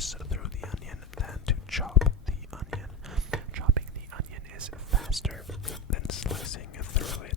slice through the onion than to chop the onion. Chopping the onion is faster than slicing through it.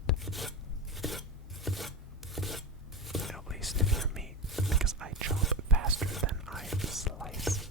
At least for me, because I chop faster than I slice.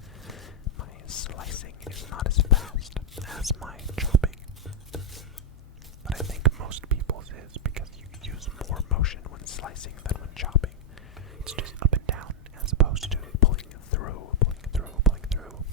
My slicing is not as fast as my chopping. But I think most people's is because you use more motion when slicing than when chopping. It's just up and down as opposed to pulling through, pulling through, pulling through.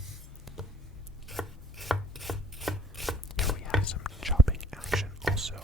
Here we have some chopping action also.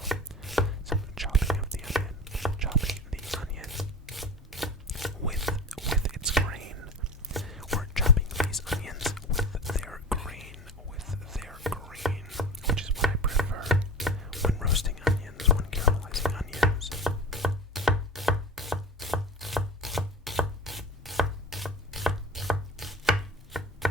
Some chopping of the onion. Chopping the onion with its grain. Or chopping these onions with their grain. Which is what I prefer when roasting onions, when caramelizing onions.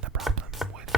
The problem with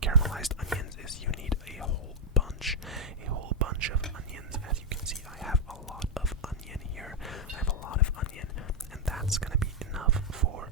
caramelized onions is you need a whole bunch of onions. As you can see, I have a lot of onion here. I have a lot of onion, and that's gonna be enough for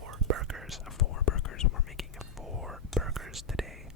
4 burgers. 4 burgers. We're making 4 burgers today.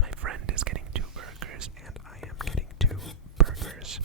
My friend is getting 2 burgers, and I am getting 2 burgers.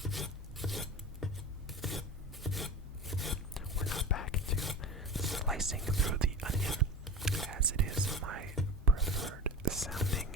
We're now back to slicing through the onion, as it is my preferred sounding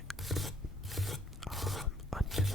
onion.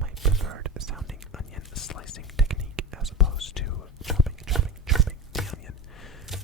My preferred sounding onion slicing technique, as opposed to chopping the onion.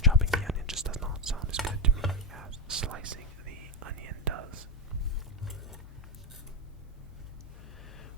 Chopping the onion just does not sound as good to me as slicing the onion does.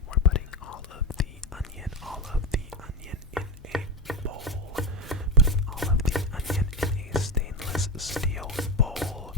We're putting all of the onion in a bowl. Putting all of the onion in a stainless steel bowl.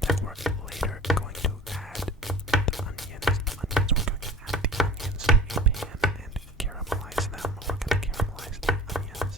Then we're later going to add the onions. We're going to add the onions to a pan and caramelize them. We're going to caramelize the onions.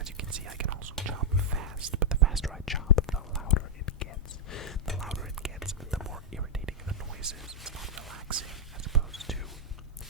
As you can see, I can also chop fast, but the faster I chop, the louder it gets. The louder it gets, the more irritating the noise is. It's not relaxing, as opposed to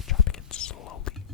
chopping it slowly.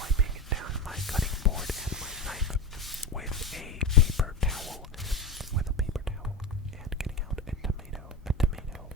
Wiping down my cutting board and my knife with a paper towel. And getting out a tomato.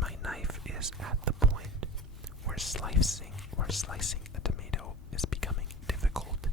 My knife is at the point where slicing a tomato is becoming difficult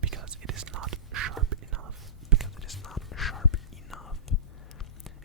because it is not sharp enough.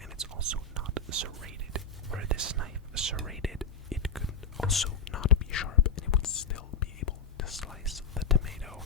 And it's also not serrated. Where this knife serrated, it could also not be sharp, and it would still be able to slice the tomato.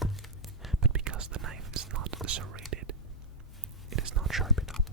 But because the knife is not serrated, it is not sharp enough.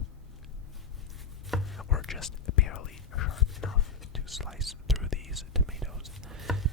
Or just barely sharp enough to slice through these tomatoes,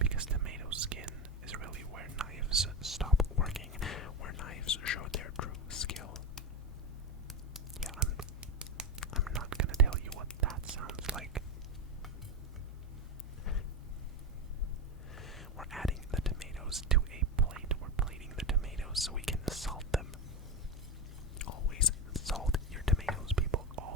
because tomato skin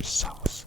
burger sauce.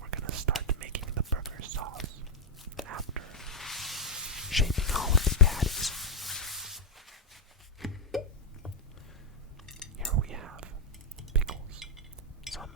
We're gonna start making the burger sauce after shaping all of the patties. Here we have pickles, some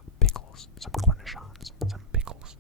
cornichons, some pickles.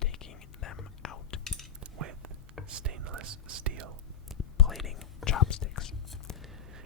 Taking them out with stainless steel plating chopsticks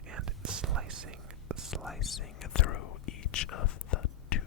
and slicing through each of the two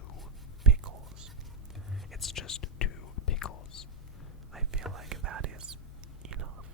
pickles. It's just two pickles. I feel like that is enough.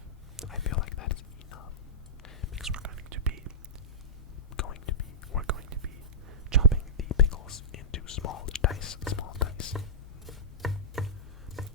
Because we're going to be chopping the pickles into small dice.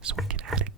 So we can add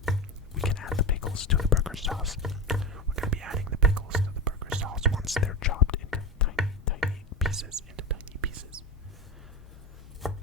the pickles to the burger sauce. We're going to be adding the pickles to the burger sauce once they're chopped into tiny pieces.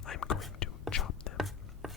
I'm going to chop them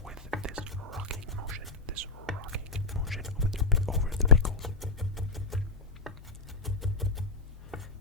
with this rocking motion over the pickles,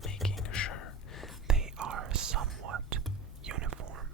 making sure they are somewhat uniform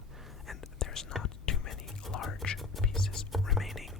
and there's not too many large pieces remaining.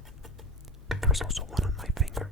There's also one on my finger.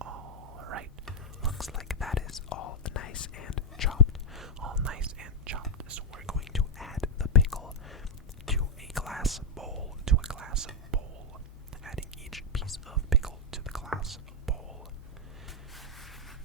Alright, looks like that is all nice and chopped. So we're going to add the pickle to a glass bowl. Adding each piece of pickle to the glass bowl.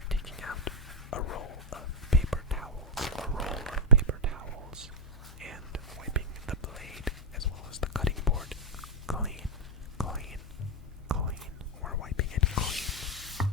Taking out a roll of paper towels, and wiping the blade as well as the cutting board clean. We're wiping it clean.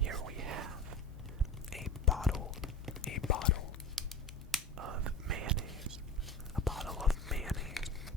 Here we have a bottle of mayonnaise.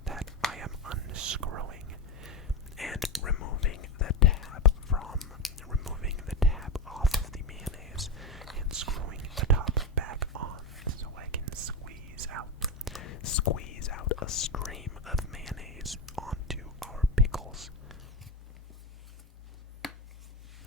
That I am unscrewing and removing the tab off of the mayonnaise and screwing the top back on so I can squeeze out a stream of mayonnaise onto our pickles.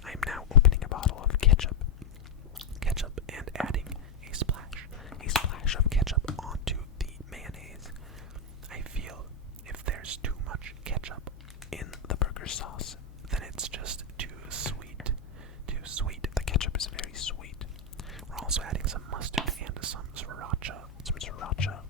I'm now opening a bottle of ketchup and adding a splash of ketchup onto the mayonnaise. I feel if there's too much ketchup in the burger sauce, then it's just too sweet. The ketchup is very sweet. We're also adding some mustard and some sriracha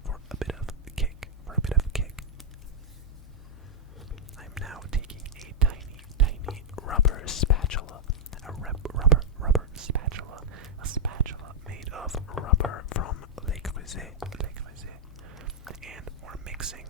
for a bit of kick. I'm now taking a tiny rubber spatula, a spatula made of rubber from Le Creuset, and we're mixing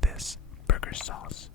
this burger sauce,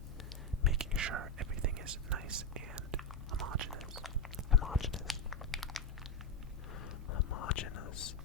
making sure everything is nice and homogeneous,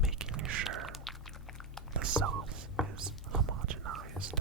making sure the sauce is homogenized,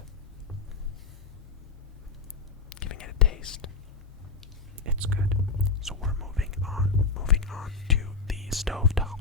giving it a taste. It's good. So we're moving on to the stovetop.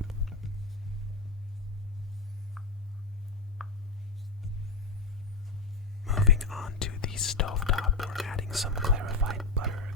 We're adding some clarified butter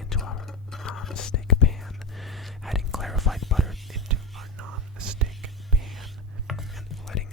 into our non-stick pan. And letting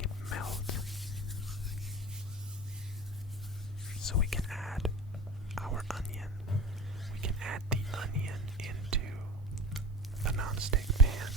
it melt. So we can add our onion. We can add the onion into the non-stick pan.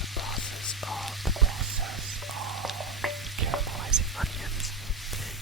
The process of caramelizing onions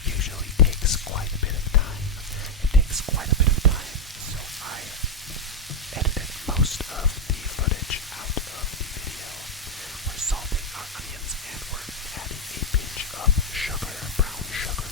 usually takes quite a bit of time. So I edited most of the footage out of the video. We're salting our onions and we're adding a pinch of brown sugar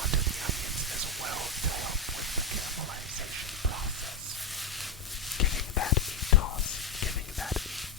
onto the onions as well to help with the caramelization process. Giving that a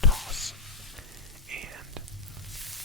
toss. And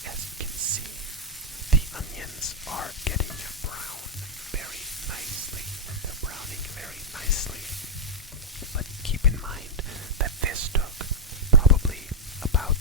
as you can see, the onions are getting brown very nicely. They're browning very nicely. But keep in mind that this took probably about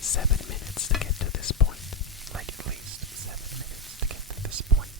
7 minutes to get to this point. Like at least 7 minutes to get to this point.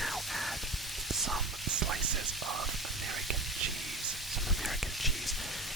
now add some slices of American cheese.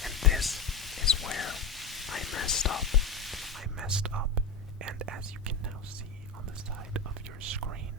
And this is where I messed up. And as you can now see on the side of your screen,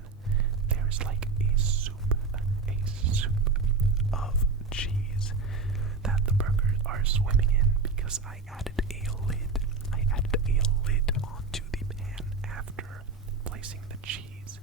there's like a soup of cheese that the burgers are swimming in because I added a lid onto the pan after placing the cheese,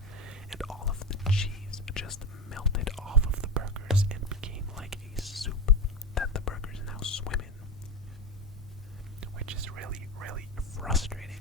and all of the cheese just melted off of the burgers and became like a soup that the burgers now swim in, which is really, really frustrating.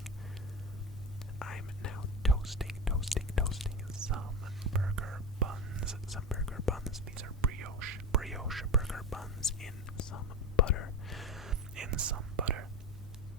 I'm now toasting some burger buns. These are brioche burger buns in some butter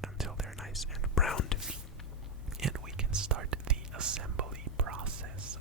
until they're nice and browned. And we can start the assembly process,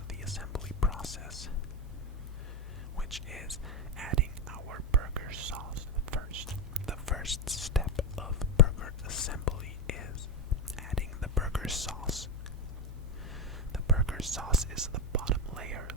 which is adding our burger sauce first. The first step of burger assembly is adding the burger sauce. The burger sauce is the bottom layer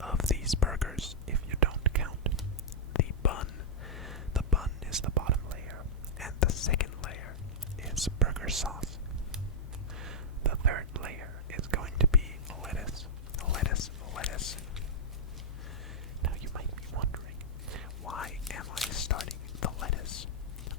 of these burgers. If you don't count the bun is the bottom layer, and the second layer is burger sauce. The third layer is going to be lettuce. Now you might be wondering, why am I starting the lettuce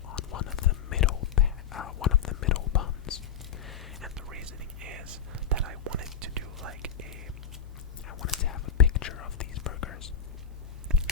on one of the middle buns? And the reasoning is that I wanted to have a picture of these burgers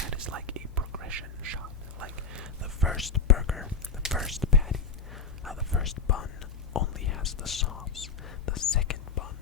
that is like a progression shot. Like the first burger, the first patty, the first bun only has the sauce. The second bun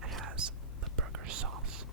has the burger sauce,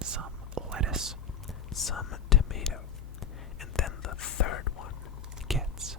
some lettuce, some tomato, and then the third one gets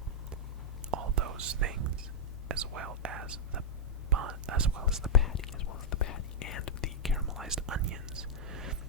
all those things, as well as the bun, as well as the patty, and the caramelized onions.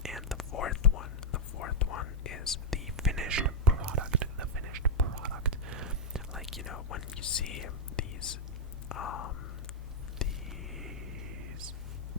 And the fourth one is the finished product. Like, you know, when you see these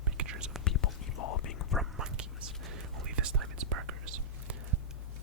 pictures of people evolving from monkeys, only this time it's burgers.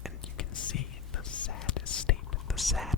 And you can see the sad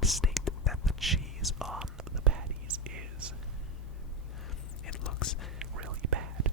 state that the cheese on the patties is. It looks really bad,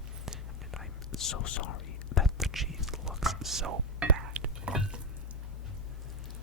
and I'm so sorry that the cheese looks so bad.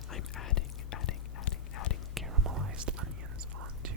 I'm adding caramelized onions onto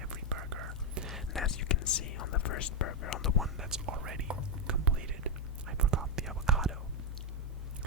every burger. And as you can see on the first burger, on the one that's already completed, I forgot the avocado.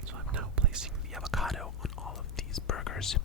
So I'm now placing the avocado on all of these burgers,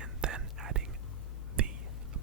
and then adding the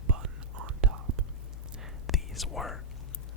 bun on top. These were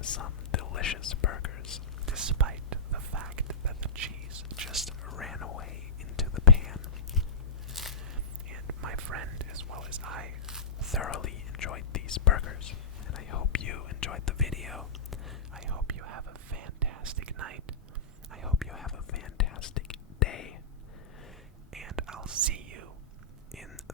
some delicious burgers, despite the fact that the cheese just ran away into the pan. And my friend, as well as I, thoroughly